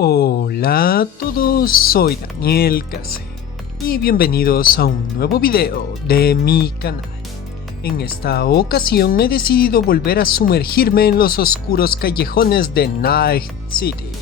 Hola a todos, soy Daniel Case y bienvenidos a un nuevo video de mi canal. En esta ocasión he decidido volver a sumergirme en los oscuros callejones de Night City,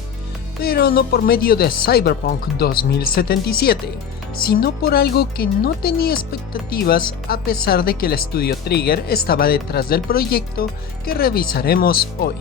pero no por medio de Cyberpunk 2077, sino por algo que no tenía expectativas a pesar de que el estudio Trigger estaba detrás del proyecto que revisaremos hoy.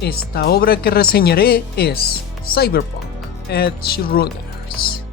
Esta obra que reseñaré es Cyberpunk Edgerunners.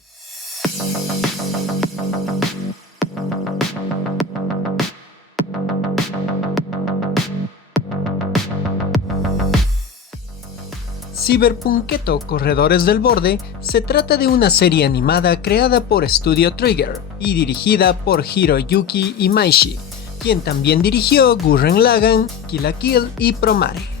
Cyberpunketo Corredores del Borde se trata de una serie animada creada por Studio Trigger y dirigida por Hiroyuki Imaishi, quien también dirigió Gurren Lagann, Kill la Kill y Promare.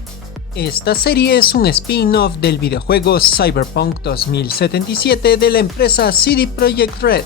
Esta serie es un spin-off del videojuego Cyberpunk 2077 de la empresa CD Projekt Red,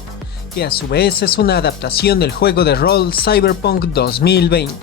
que a su vez es una adaptación del juego de rol Cyberpunk 2020.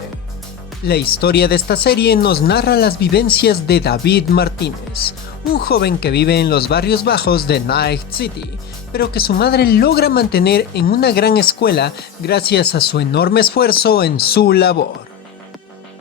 La historia de esta serie nos narra las vivencias de David Martínez, un joven que vive en los barrios bajos de Night City, pero que su madre logra mantener en una gran escuela gracias a su enorme esfuerzo en su labor.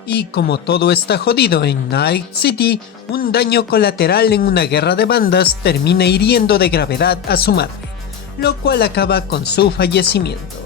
Y como todo está jodido en Night City, un daño colateral en una guerra de bandas termina hiriendo de gravedad a su madre, lo cual acaba con su fallecimiento.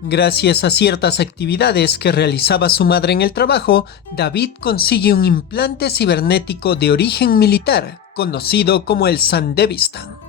Gracias a ciertas actividades que realizaba su madre en el trabajo, David consigue un implante cibernético de origen militar, conocido como el Sandevistan,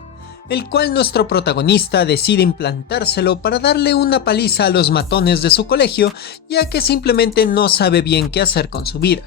el cual nuestro protagonista decide implantárselo para darle una paliza a los matones de su colegio, ya que simplemente no sabe bien qué hacer con su vida.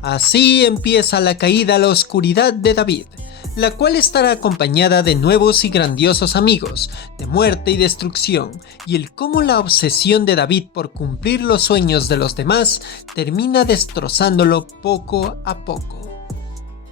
Así empieza la caída a la oscuridad de David, la cual estará acompañada de nuevos y grandiosos amigos, de muerte y destrucción, y el cómo la obsesión de David por cumplir los sueños de los demás termina destrozándolo poco a poco.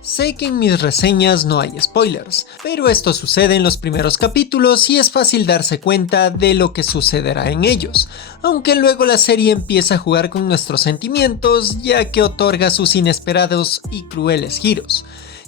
Sé que en mis reseñas no hay spoilers, pero esto sucede en los primeros capítulos y es fácil darse cuenta de lo que sucederá en ellos, aunque luego la serie empieza a jugar con nuestros sentimientos ya que otorga sus inesperados y crueles giros,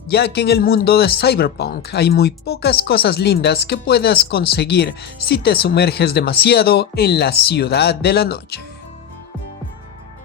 ya que en el mundo de Cyberpunk hay muy pocas cosas lindas que puedas conseguir si te sumerges demasiado en la ciudad de la noche.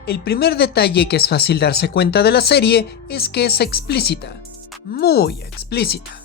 El primer detalle que es fácil darse cuenta de la serie es que es explícita, muy explícita.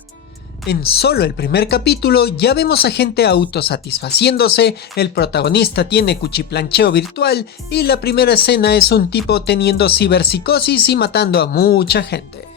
En solo el primer capítulo ya vemos a gente autosatisfaciéndose, el protagonista tiene cuchiplancheo virtual y la primera escena es un tipo teniendo ciberpsicosis y matando a mucha gente.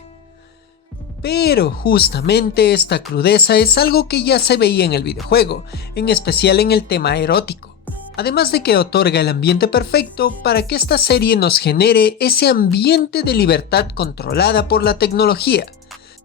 Pero justamente esta crudeza es algo que ya se veía en el videojuego, en especial en el tema erótico. Además de que otorga el ambiente perfecto para que esta serie nos genere ese ambiente de libertad controlada por la tecnología,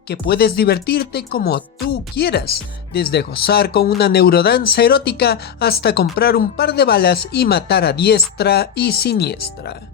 que puedes divertirte como tú quieras, desde gozar con una neurodanza erótica hasta comprar un par de balas y matar a diestra y siniestra.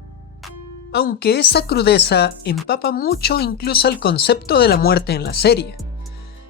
Aunque esa crudeza empapa mucho incluso al concepto de la muerte en la serie.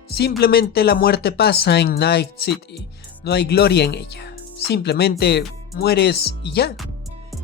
Simplemente la muerte pasa en Night City, no hay gloria en ella. Simplemente mueres y ya.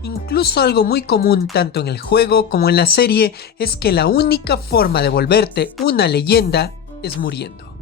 Incluso algo muy común tanto en el juego como en la serie es que la única forma de volverte una leyenda es muriendo.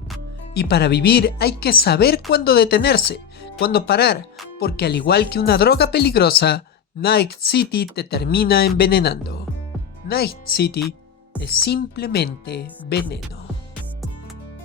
Y para vivir hay que saber cuándo detenerse, cuándo parar, porque al igual que una droga peligrosa, Night City te termina envenenando. Night City es simplemente veneno.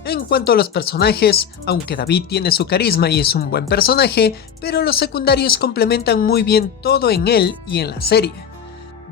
En cuanto a los personajes, aunque David tiene su carisma y es un buen personaje, pero los secundarios complementan muy bien todo en él y en la serie.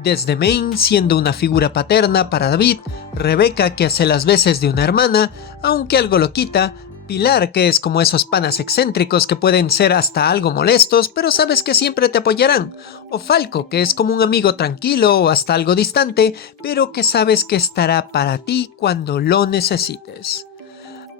Desde Main siendo una figura paterna para David, Rebecca que hace las veces de una hermana, aunque algo loquita, Pilar que es como esos panas excéntricos que pueden ser hasta algo molestos pero sabes que siempre te apoyarán, o Falco que es como un amigo tranquilo o hasta algo distante, pero que sabes que estará para ti cuando lo necesites.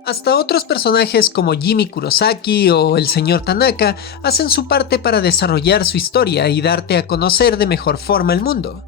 Hasta otros personajes como Jimmy Kurosaki o el Sr. Tanaka hacen su parte para desarrollar su historia y darte a conocer de mejor forma el mundo.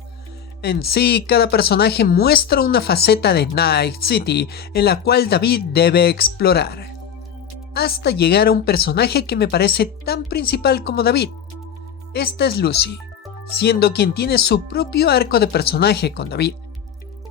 En sí, cada personaje muestra una faceta de Night City en la cual David debe explorar, hasta llegar a un personaje que me parece tan principal como David. Esta es Lucy, siendo quien tiene su propio arco de personaje con David.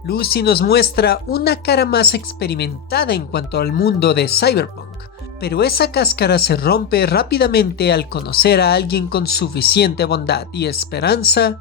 Lucy nos muestra una cara más experimentada en cuanto al mundo de Cyberpunk, pero esa cáscara se rompe rápidamente al conocer a alguien con suficiente bondad y esperanza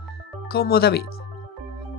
como David.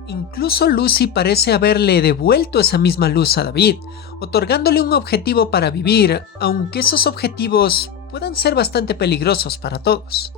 Incluso Lucy parece haberle devuelto esa misma luz a David, otorgándole un objetivo para vivir, aunque esos objetivos puedan ser bastante peligrosos para todos.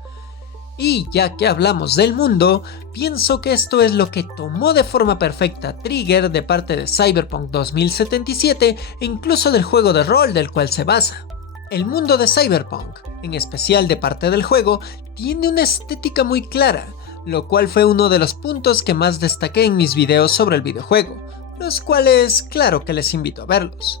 Y ya que hablamos del mundo, pienso que esto es lo que tomó de forma perfecta Trigger de parte de Cyberpunk 2077 e incluso del juego de rol del cual se basa. El mundo de Cyberpunk, en especial de parte del juego, tiene una estética muy clara, lo cual fue uno de los puntos que más destaqué en mis videos sobre el videojuego, los cuales claro que les invito a verlos.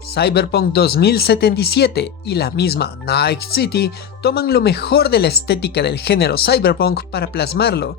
Cyberpunk 2077 y la misma Night City toman lo mejor de la estética del género cyberpunk para plasmarlo,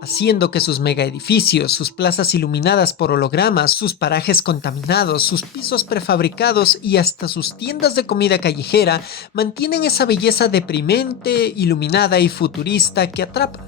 haciendo que sus mega edificios, sus plazas iluminadas por hologramas, sus parajes contaminados, sus pisos prefabricados y hasta sus tiendas de comida callejera mantienen esa belleza deprimente, iluminada y futurista que atrapa.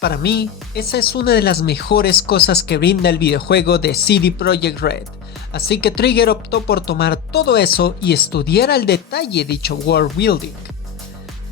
Para mí, esa es una de las mejores cosas que brinda el videojuego de CD Projekt Red. Así que Trigger optó por tomar todo eso y estudiar al detalle dicho world building.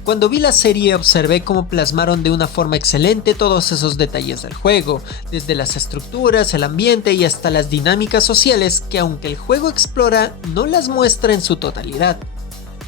Cuando vi la serie observé cómo plasmaron de una forma excelente todos esos detalles del juego, desde las estructuras, el ambiente y hasta las dinámicas sociales que aunque el juego explora, no las muestra en su totalidad.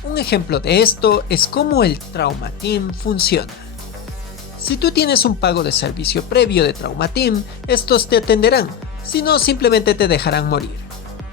Un ejemplo de esto es cómo el Trauma Team funciona. Si tú tienes un pago de servicio previo de Trauma Team, estos te atenderán, si no simplemente te dejarán morir.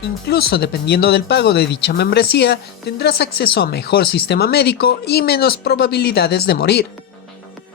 Incluso dependiendo del pago de dicha membresía, tendrás acceso a mejor sistema médico y menos probabilidades de morir.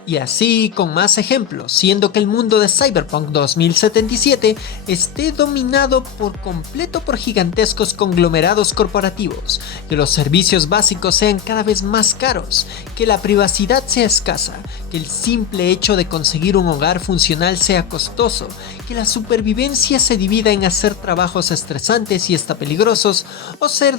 Y así con más ejemplos, siendo que el mundo de Cyberpunk 2077 esté dominado por completo por gigantescos conglomerados corporativos, que los servicios básicos sean cada vez más caros, que la privacidad sea escasa, que el simple hecho de conseguir un hogar funcional sea costoso, que la supervivencia se divida en hacer trabajos estresantes y hasta peligrosos, o ser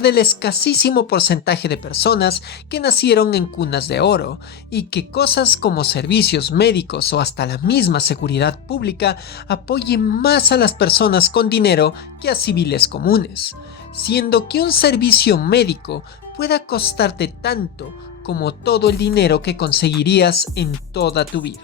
del escasísimo porcentaje de personas que nacieron en cunas de oro, y que cosas como servicios médicos o hasta la misma seguridad pública apoyen más a las personas con dinero que a civiles comunes, siendo que un servicio médico pueda costarte tanto como todo el dinero que conseguirías en toda tu vida.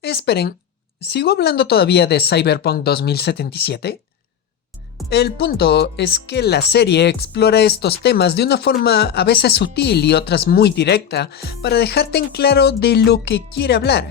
Esperen, ¿sigo hablando todavía de Cyberpunk 2077? El punto es que la serie explora estos temas de una forma a veces sutil y otras muy directa para dejarte en claro de lo que quiere hablar,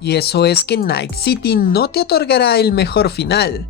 y eso es que Night City no te otorgará el mejor final.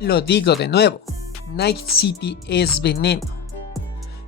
Lo digo de nuevo, Night City es veneno,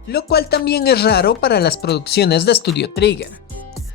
lo cual también es raro para las producciones de Studio Trigger.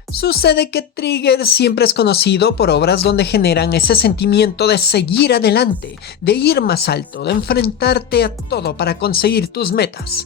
Sucede que Trigger siempre es conocido por obras donde generan ese sentimiento de seguir adelante, de ir más alto, de enfrentarte a todo para conseguir tus metas.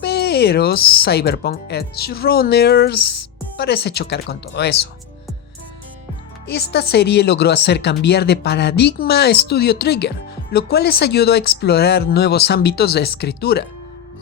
Pero Cyberpunk Edge Runners parece chocar con todo eso. Esta serie logró hacer cambiar de paradigma a Studio Trigger, lo cual les ayudó a explorar nuevos ámbitos de escritura,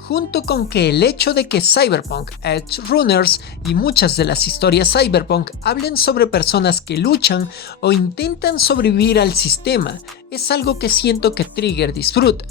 junto con que el hecho de que Cyberpunk Edge Runners y muchas de las historias Cyberpunk hablen sobre personas que luchan o intentan sobrevivir al sistema es algo que siento que Trigger disfruta.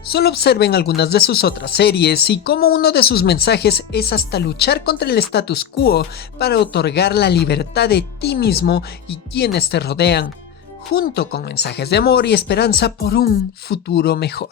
Solo observen algunas de sus otras series y cómo uno de sus mensajes es hasta luchar contra el status quo para otorgar la libertad de ti mismo y quienes te rodean, junto con mensajes de amor y esperanza por un futuro mejor.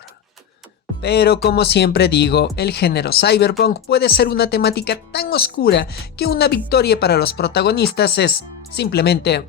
Pero como siempre digo, el género cyberpunk puede ser una temática tan oscura que una victoria para los protagonistas es simplemente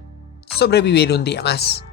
sobrevivir un día más.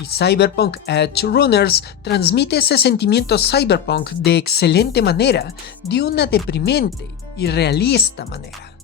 Y Cyberpunk Edge Runners transmite ese sentimiento cyberpunk de excelente manera, de una deprimente y realista manera.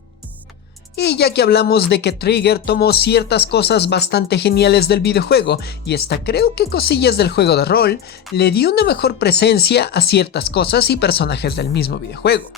Y ya que hablamos de que Trigger tomó ciertas cosas bastante geniales del videojuego y hasta creo que cosillas del juego de rol, le dio una mejor presencia a ciertas cosas y personajes del mismo videojuego.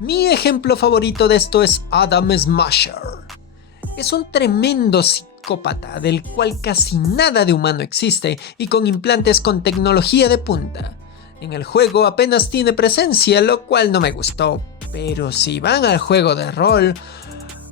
Mi ejemplo favorito de esto es Adam Smasher. Es un tremendo psicópata del cual casi nada de humano existe y con implantes con tecnología de punta. En el juego apenas tiene presencia, lo cual no me gustó, pero si van al juego de rol,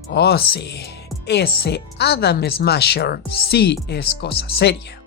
oh sí, ese Adam Smasher sí es cosa seria.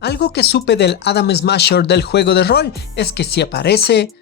Algo que supe del Adam Smasher del juego de rol es que si aparece,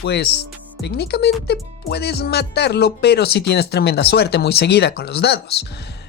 pues técnicamente puedes matarlo, pero si tienes tremenda suerte muy seguida con los dados.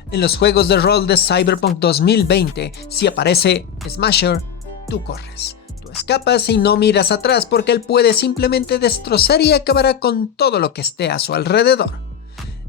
En los juegos de rol de Cyberpunk 2020, si aparece Smasher, tú corres. Tú escapas y no miras atrás porque él puede simplemente destrozar y acabará con todo lo que esté a su alrededor.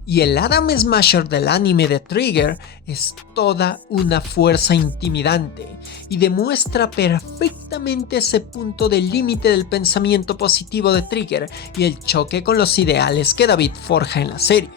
Y el Adam Smasher del anime de Trigger es toda una fuerza intimidante y demuestra perfectamente ese punto de límite del pensamiento positivo de Trigger y el choque con los ideales que David forja en la serie.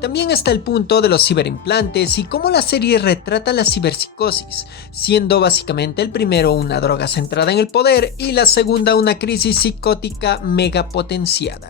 También está el punto de los ciberimplantes y cómo la serie retrata la ciberpsicosis, siendo básicamente el primero una droga centrada en el poder y la segunda una crisis psicótica mega potenciada.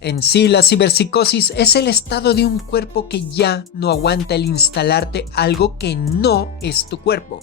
En sí, la ciberpsicosis es el estado de un cuerpo que ya no aguanta el instalarte algo que no es tu cuerpo.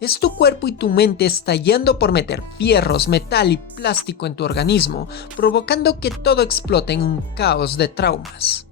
Es tu cuerpo y tu mente estallando por meter fierros, metal y plástico en tu organismo, provocando que todo explote en un caos de traumas.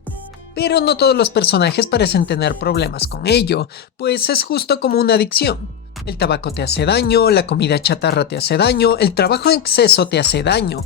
Pero no todos los personajes parecen tener problemas con ello, pues es justo como una adicción. El tabaco te hace daño, la comida chatarra te hace daño, el trabajo en exceso te hace daño,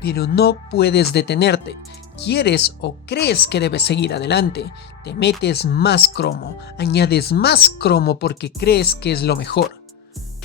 pero no puedes detenerte. Quieres o crees que debes seguir adelante, te metes más cromo, añades más cromo porque crees que es lo mejor.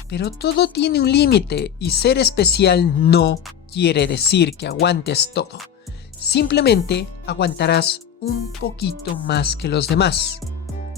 Pero todo tiene un límite y ser especial no quiere decir que aguantes todo. Simplemente aguantarás un poquito más que los demás.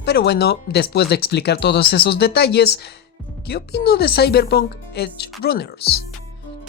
Pero bueno, después de explicar todos esos detalles, ¿qué opino de Cyberpunk Edgerunners?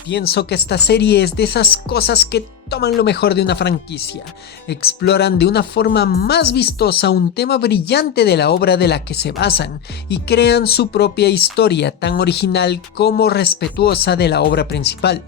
Pienso que esta serie es de esas cosas que toman lo mejor de una franquicia, exploran de una forma más vistosa un tema brillante de la obra de la que se basan y crean su propia historia tan original como respetuosa de la obra principal.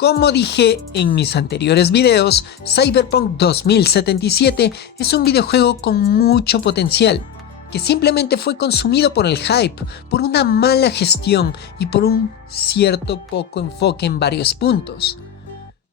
Como dije en mis anteriores videos, Cyberpunk 2077 es un videojuego con mucho potencial, que simplemente fue consumido por el hype, por una mala gestión y por un cierto poco enfoque en varios puntos.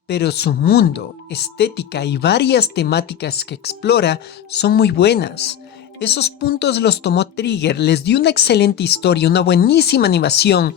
Pero su mundo, estética y varias temáticas que explora son muy buenas. Esos puntos los tomó Trigger, les dio una excelente historia, una buenísima animación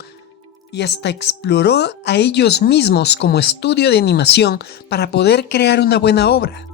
y hasta exploró a ellos mismos como estudio de animación para poder crear una buena obra.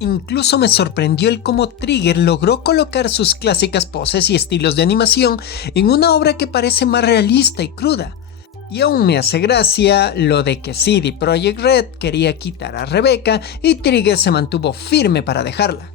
Incluso me sorprendió el cómo Trigger logró colocar sus clásicas poses y estilos de animación en una obra que parece más realista y cruda. Y aún me hace gracia lo de que CD Projekt Red quería quitar a Rebecca y Trigger se mantuvo firme para dejarla.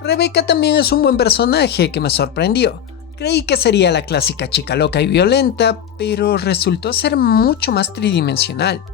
Rebecca también es un buen personaje que me sorprendió. Creí que sería la clásica chica loca y violenta, pero resultó ser mucho más tridimensional.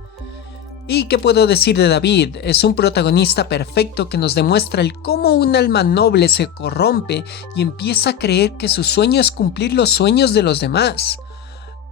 ¿Y qué puedo decir de David? Es un protagonista perfecto que nos demuestra el cómo un alma noble se corrompe y empieza a creer que su sueño es cumplir los sueños de los demás.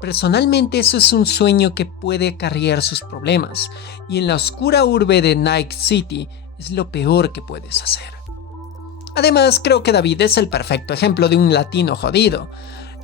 Personalmente eso es un sueño que puede acarrear sus problemas, y en la oscura urbe de Night City es lo peor que puedes hacer. Además, creo que David es el perfecto ejemplo de un latino jodido.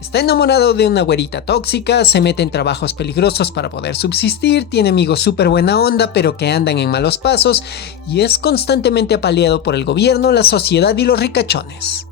Está enamorado de una güerita tóxica, se mete en trabajos peligrosos para poder subsistir, tiene amigos súper buena onda pero que andan en malos pasos y es constantemente apaleado por el gobierno, la sociedad y los ricachones.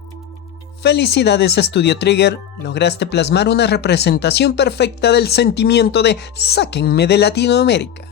Felicidades Studio Trigger, lograste plasmar una representación perfecta del sentimiento de "sáquenme de Latinoamérica".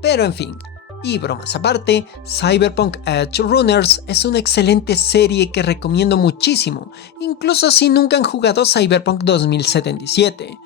Pero en fin, y bromas aparte, Cyberpunk Edgerunners es una excelente serie que recomiendo muchísimo, incluso si nunca han jugado Cyberpunk 2077.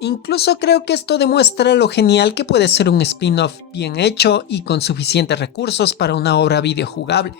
Incluso creo que esto demuestra lo genial que puede ser un spin-off bien hecho y con suficientes recursos para una obra videojugable.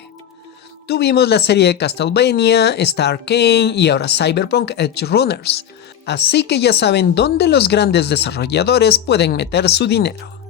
Tuvimos la serie de Castlevania, está Arcane y ahora Cyberpunk Edgerunners, así que ya saben dónde los grandes desarrolladores pueden meter su dinero.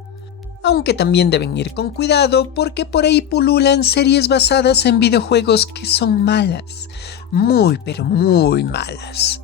Aunque también deben ir con cuidado porque por ahí pululan series basadas en videojuegos que son malas, muy pero muy malas.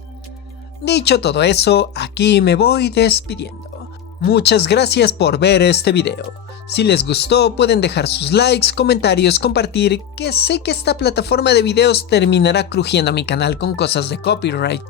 Dicho todo eso, aquí me voy despidiendo. Muchas gracias por ver este video. Si les gustó pueden dejar sus likes, comentarios, compartir, que sé que esta plataforma de videos terminará crujiendo a mi canal con cosas de copyright.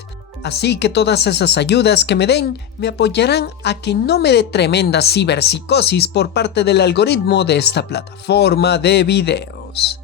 Así que todas esas ayudas que me den me apoyarán a que no me dé tremenda ciberpsicosis por parte del algoritmo de esta plataforma de videos.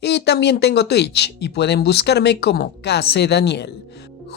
Y también tengo Twitch y pueden buscarme como KC Daniel.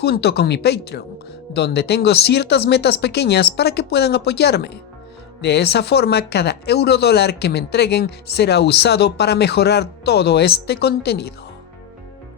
junto con mi Patreon, donde tengo ciertas metas pequeñas para que puedan apoyarme. De esa forma, cada euro-dólar que me entreguen será usado para mejorar todo este contenido.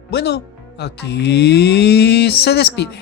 Bueno, aquí se despide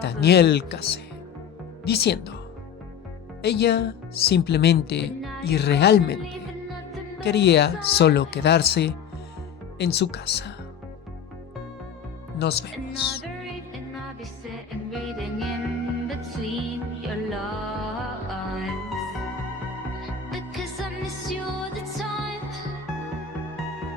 Daniel Case, diciendo: ella simplemente y realmente quería solo quedarse en su casa. Nos vemos.